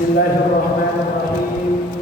Bismillahirrahmanirrahim.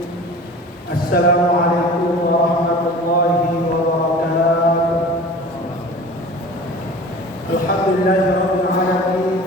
Assalamualaikum warahmatullahi wabarakatuh. Alhamdulillahirabbil alamin.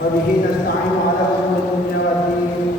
Wa bihi nasta'inu ala umuri dunya waddin.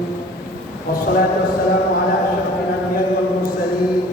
Wassalatu wassalamu ala asyrafil anbiya'i wal mursalin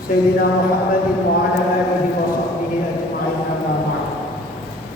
sayyidina Muhammadin wa ala alihi wa sahbihi ajma'in. Amma ba'd.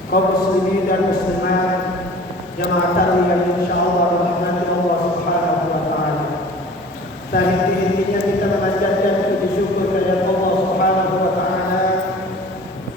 Kaum muslimin dan muslimat, jamaah tarawih yang insyaallah rahmati Allah Subhanahu wa taala. Sehingga kita memanjatkan puji syukur kepada Allah Subhanahu wa taala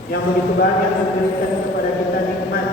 yang begitu banyak memberikan kepada kita nikmat.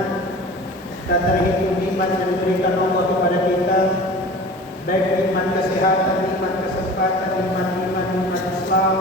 Tak terhitung nikmat yang diberikan Allah kepada kita, baik nikmat kesehatan, nikmat kesempatan, nikmat iman, nikmat Islam,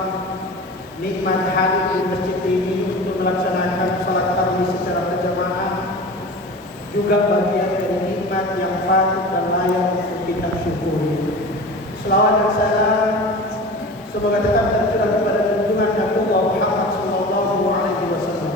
nikmat hadir di masjid ini untuk melaksanakan salat tarawih secara berjamaah, juga bagian dari nikmat yang patut dan layak untuk kita syukuri. Selawat dan salam semoga tetap tercurah kepada junjungan Nabi Muhammad sallallahu alaihi wasallam.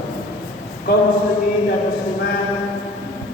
Kaum muslimin dan muslimat,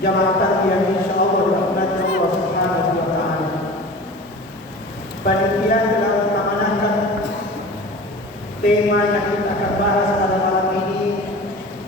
jamaah takziah insyaallah rahmat Allah Subhanahu wa taala. Panitia telah mengamanahkan tema yang kita akan bahas pada malam ini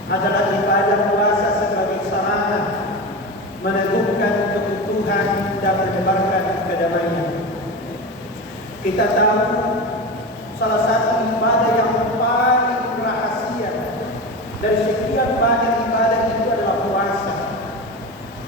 adalah ibadah puasa sebagai sarana meneguhkan keutuhan dan menebarkan kedamaian. Kita tahu salah satu ibadah yang paling rahasia dari sekian banyak ibadah itu adalah puasa.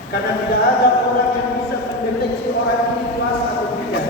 Karena tidak ada orang yang bisa mendeteksi orang ini puasa atau tidak.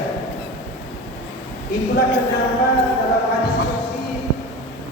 Itulah kenapa dalam hadis qudsi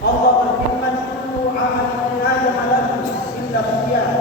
Allah berfirman, "Kullu 'amali ibni Adam lahu illa shiyam."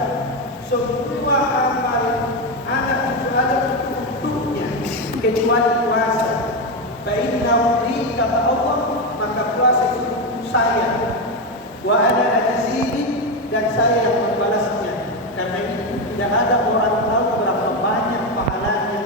Semua amal anak itu ada untuknya kecuali puasa. Fa'innahu li kata Allah, maka puasa itu untuk saya. Wa ana ajzihi, dan saya yang membalasnya. Karena itu tidak ada orang tahu berapa banyak pahalanya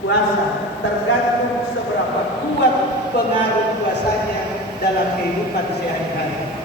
puasa, tergantung seberapa kuat pengaruh puasanya dalam kehidupan sehari-hari.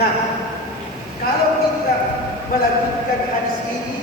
Nah, kalau kita melanjutkan hadis ini,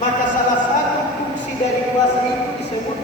maka salah satu fungsi dari puasa itu disebut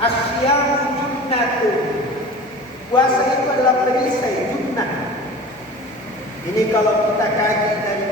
asyamu junnatun. Puasa itu adalah perisai, junnah. Ini kalau kita kaji dari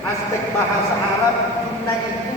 aspek bahasa Arab, junnah itu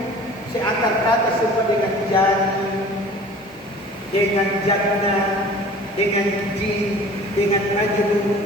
seakar kata semua dengan jani, dengan jannah, dengan jin, dengan majnun.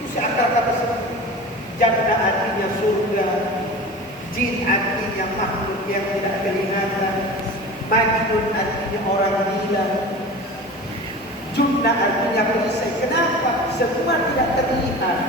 Itu seakar kata semua. Jannah artinya surga, jin artinya makhluk yang tidak kelihatan, majnun artinya orang gila, junnah artinya perisai. Kenapa? Semua tidak terlihat.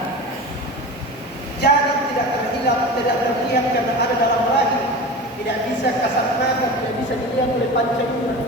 Jari tidak terlihat karena ada dalam rahim, tidak bisa kasat mata, tidak bisa dilihat oleh panca indera.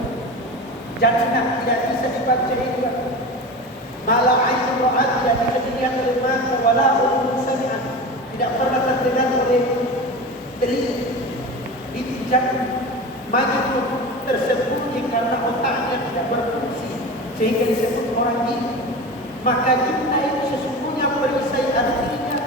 Jannah tidak bisa dibaca indera. Mala ain ra'at tidak bisa dilihat oleh mata, wala udhun sami'at, tidak pernah terdengar oleh telinga. Itu jannah. Majnun tersembunyi karena otaknya tidak berfungsi sehingga disebut orang gila. Maka junnah itu sesungguhnya perisai, artinya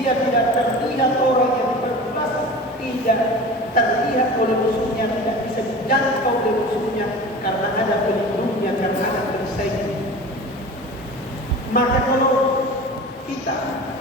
dia tidak terlihat orang yang berpuas, tidak terlihat oleh musuhnya, tidak bisa dijangkau oleh musuhnya karena ada pelindungnya, karena ada perisainya. Maka kalau kita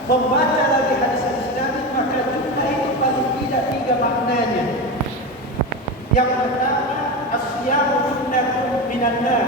membaca lagi hadis-hadis Nabi, maka junnah itu paling tidak 3 maknanya. Yang pertama, asyamu junnatun minan nar.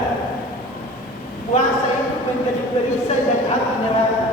Puasa itu menjadi perisai dari api neraka.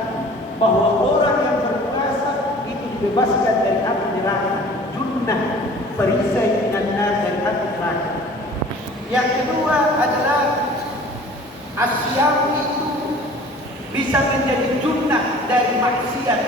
Bahwa orang yang berpuasa itu dibebaskan dari api neraka. Junnah, perisai minan nar, dari api neraka. Yang kedua adalah asyamu itu bisa menjadi junnah dari maksiat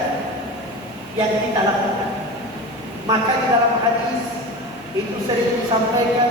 yang kita lakukan. Maka di dalam hadis itu sering disampaikan,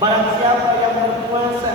barang siapa yang berpuasa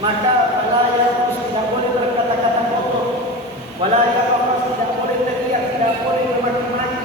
maka walaya tidak boleh berkata-kata kotor, walaya tidak boleh teriak, tidak boleh memaki-maki.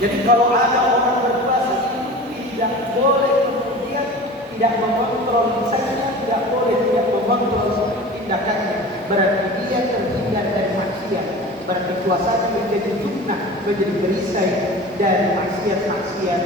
Jadi kalau ada orang berpuasa itu tidak boleh kemudian tidak mengontrol lisannya, tidak boleh tidak mengontrol tindakannya. Berarti dia terhindar dari maksiat. Berarti puasanya menjadi junnah, menjadi perisai dari maksiat-maksiat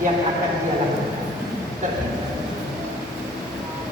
yang akan dia lakukan.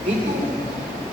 Itu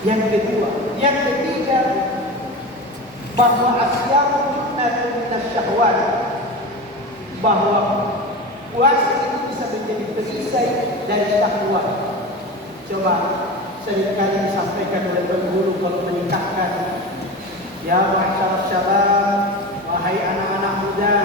yang kedua. Yang ketiga, bahwa asyamu junnatun minasyahwat, bahwa puasa itu bisa menjadi perisai dari syahwat. Coba seringkali disampaikan oleh guru kalau menikahkan, ya ma'syarab syabab, wahai anak-anak muda,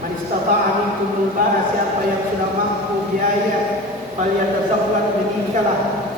man istata'a minkumul ba'a, siapa yang sudah mampu biaya, falyatazawwaj, menikahlah.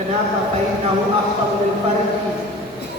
Kenapa? Fa innahu ahsanu lil farji,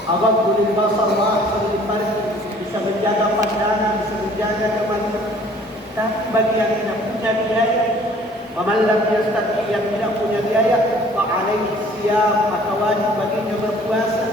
aghaddu lil basar wa ahsanu lil farji, bisa menjaga pandangan, bisa menjaga kematian. Tapi bagi yang tidak punya biaya, waman lam yastati, yang tidak punya biaya, fa alaihi siyam, maka wajib baginya berpuasa.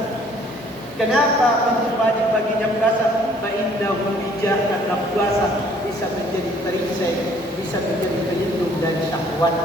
Kenapa wajib baginya puasa? Fa innahu wijah, karena puasa bisa menjadi perisai, bisa menjadi pelindung dari syahwat.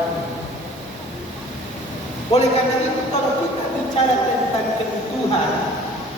Oleh karena itu, kalau kita bicara tentang keutuhan,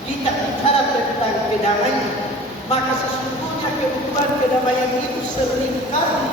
kita bicara tentang kedamaian, maka sesungguhnya keutuhan kedamaian itu seringkali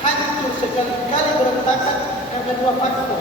hancur, sekali-kali berantakan karena dua faktor.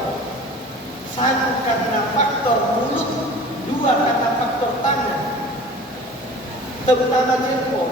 Satu karena faktor mulut, dua karena faktor tangan, terutama jempol.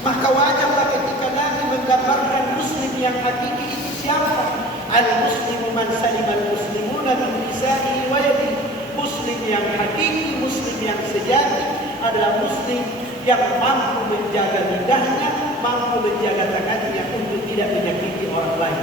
Maka wajarlah ketika Nabi menggambarkan muslim yang hakiki itu siapa? Al-muslimu man salimal muslimuna min lisanihi wa yadihi. Muslim yang hakiki, muslim yang sejati adalah muslim yang mampu menjaga lidahnya, mampu menjaga tangannya untuk tidak menyakiti orang lain.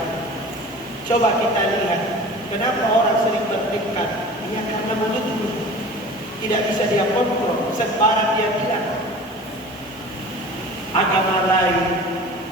Coba kita lihat, kenapa orang sering bertengkar? Ya karena mulutnya tidak bisa dia kontrol, sembarang dia bilang. Agama lain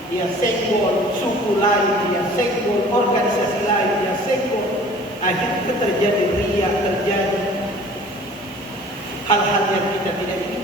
dia senggol, suku lain dia senggol, organisasi lain dia senggol. Akhirnya terjadi riya, terjadi hal-hal yang kita tidak ingin.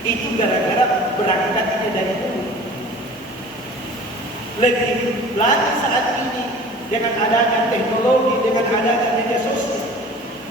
Itu gara-gara berangkatnya dari mulut. Lebih lagi saat ini dengan adanya teknologi, dengan adanya media sosial,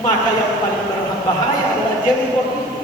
maka yang paling berbahaya adalah jempol itu.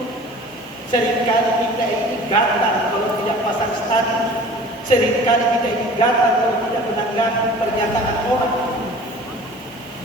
Seringkali kita ini gatal kalau tidak pasang status. Seringkali kita ini gatal kalau tidak menanggapi pernyataan orang.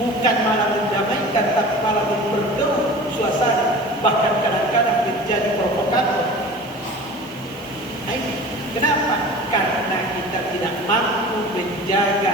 Bukan malah mendamaikan, tapi malah memperkeruh suasana. Bahkan kadang-kadang menjadi provokator. Kenapa? Karena kita tidak mampu menjaga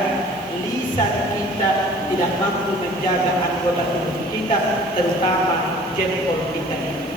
lisan kita, tidak mampu menjaga anggota tubuh kita, terutama jempol kita ini.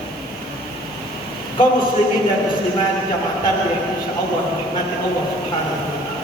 Kaum muslimin dan muslimat jamaah yang insyaallah dirahmati Allah Subhanahu wa taala.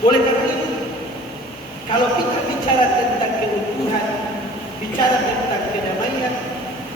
Oleh karena itu, kalau kita bicara tentang keutuhan, bicara tentang kedamaian,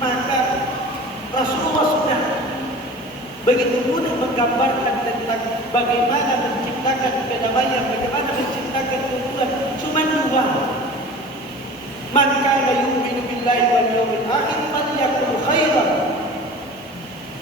maka Rasulullah sudah begitu mudah menggambarkan tentang bagaimana menciptakan kedamaian, bagaimana menciptakan keutuhan. Cuma dua. Man kana yu'minu billahi wal yawmil akhir falyakul khairan.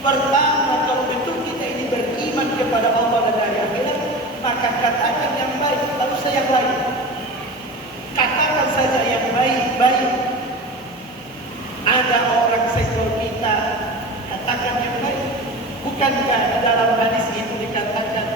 Pertama, kalau betul kita ini beriman kepada Allah dan hari akhirat, maka katakan yang baik, tak usah yang lain. Katakan saja yang baik-baik. Ada orang sektor kita, katakan yang baik. Bukankah di dalam hadis itu dikatakan,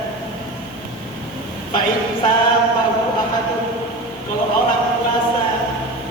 fa'in sabahu ahadun, kalau orang puasa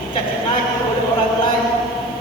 dicaci maki oleh orang lain,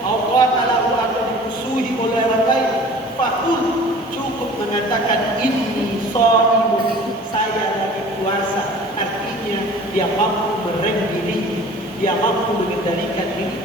qatalahu atau dimusuhi oleh orang lain, fakul, cukup mengatakan ini shaimun, saya lagi puasa. Artinya dia mampu merem diri, dia mampu mengendalikan diri.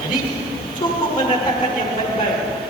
Jadi cukup mengatakan yang baik-baik.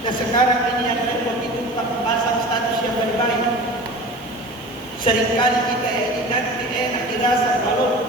Nah sekarang ini yang repot itu pasang status yang baik-baik. Seringkali kita ini nanti enak dirasa kalau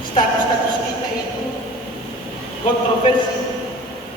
status-status kita itu kontroversi,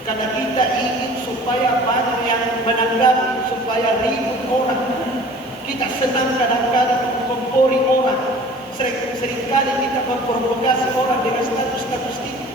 karena kita ingin supaya banyak yang menanggapi, supaya ribut orang. Kita senang kadang-kadang mempori orang. Seringkali kita memprovokasi orang dengan status-status kita.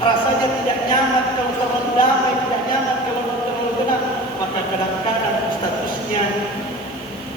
Rasanya tidak nyaman kalau terlalu damai, tidak nyaman kalau terlalu tenang. Maka kadang-kadang statusnya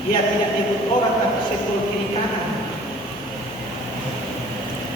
dia tidak ikut orang, tapi sektor kiri kanan.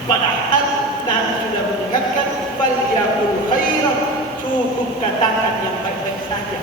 Padahal Nabi sudah mengingatkan, falyakul khairan, cukup katakan yang baik-baik saja.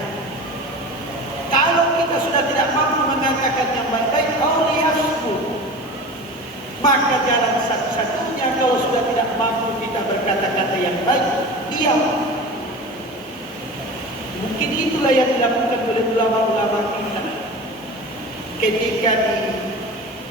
Kalau kita sudah tidak mampu Maka jalan satu-satunya kalau sudah tidak mampu kita berkata-kata yang baik, diam. Mungkin itulah yang dilakukan oleh ulama-ulama kita. Ketika di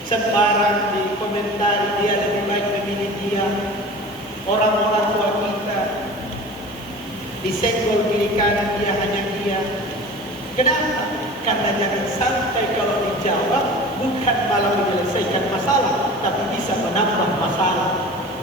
sebarang, di komentar, dia lebih baik memilih dia. Orang-orang tua kita disenggol kiri kanan, dia hanya dia. Kenapa? Karena jangan sampai kalau dijawab bukan malah menyelesaikan masalah, tapi bisa menambah masalah,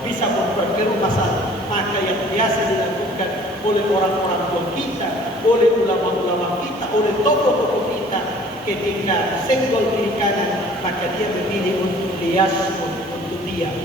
bisa memperkeruh masalah. Maka yang biasa dilakukan oleh orang-orang tua kita, oleh ulama-ulama kita, oleh tokoh-tokoh kita, ketika senggol kiri kanan, maka dia memilih untuk liasmun, untuk diam.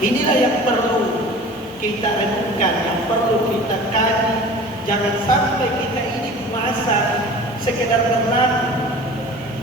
Inilah yang perlu kita renungkan, yang perlu kita kaji. Jangan sampai kita ini masa sekedar berlaku,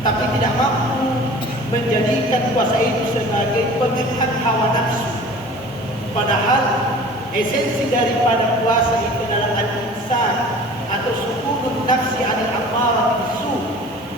tapi tidak mampu menjadikan puasa itu sebagai pengehan hawa nafsu. Padahal esensi daripada puasa itu adalah al-insan atau sukunun nafsi anil ammarah bisu.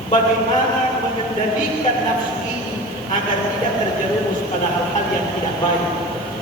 Bagaimana mengendalikan nafsu ini agar tidak terjerumus pada hal-hal yang tidak baik,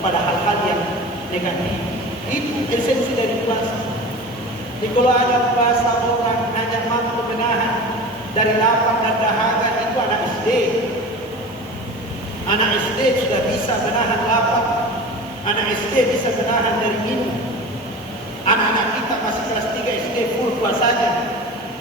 pada hal-hal yang negatif. Itu esensi dari puasa. Jadi kalau ada puasa orang hanya mampu menahan dari lapar dan dahaga, itu anak SD. Anak SD sudah bisa menahan lapar. Anak SD bisa menahan dari minum. Anak-anak kita masih kelas 3 SD full puasanya,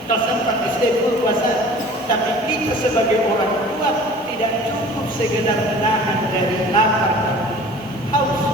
kelas 4 SD full puasa. Tapi kita sebagai orang tua tidak cukup sekedar menahan dari lapar dan haus.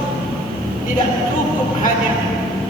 Tidak cukup hanya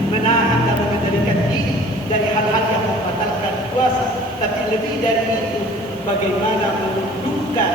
menahan dan mengendalikan diri dari hal-hal yang membatalkan puasa, tapi lebih dari itu, bagaimana menundukkan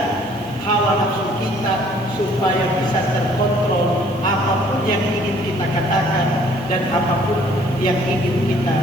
hawa nafsu kita supaya bisa terkontrol apapun yang ingin kita katakan dan apapun yang ingin kita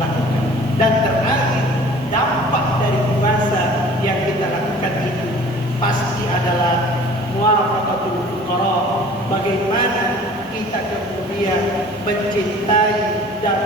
lakukan. Dan terakhir, dampak dari puasa yang kita lakukan itu pasti adalah muwafaqatul fuqara. Bagaimana kita kemudian mencintai dan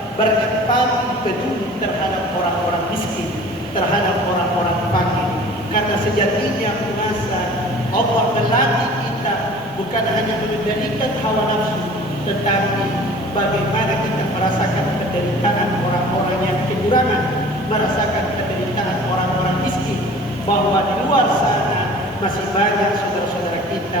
berempati peduli terhadap orang-orang miskin, terhadap orang-orang fakir. Karena sejatinya puasa Allah melatih kita bukan hanya mengendalikan hawa nafsu, tetapi bagaimana kita merasakan penderitaan orang-orang yang kekurangan, merasakan penderitaan orang-orang miskin, bahwa di luar sana masih banyak saudara-saudara kita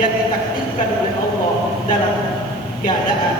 yang ditakdirkan oleh Allah dalam keadaan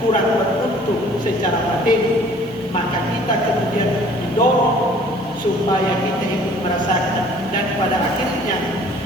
kurang beruntung secara materi. Maka kita kemudian didorong supaya kita ikut merasakan, dan pada akhirnya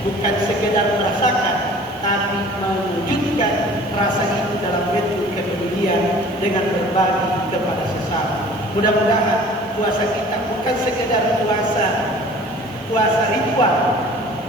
bukan sekedar merasakan, tapi mewujudkan rasa itu dalam bentuk kepedulian dengan berbagi kepada sesama. Mudah-mudahan puasa kita bukan sekedar puasa ritual,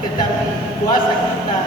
tetapi puasa kita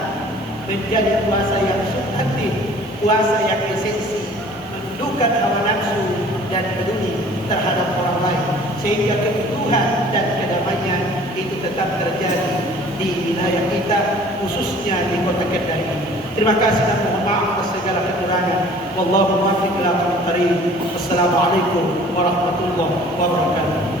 menjadi puasa yang substantif, puasa yang esensi, menundukkan hawa nafsu dan peduli terhadap orang lain, sehingga kebutuhan dan kedamaian itu tetap terjadi di wilayah kita, khususnya di kota Kendal ini. Terima kasih dan mohon maaf atas segala kekurangan. Wallahu muwaffiq ila aqwamit thariq. Wassalamualaikum warahmatullahi wabarakatuh.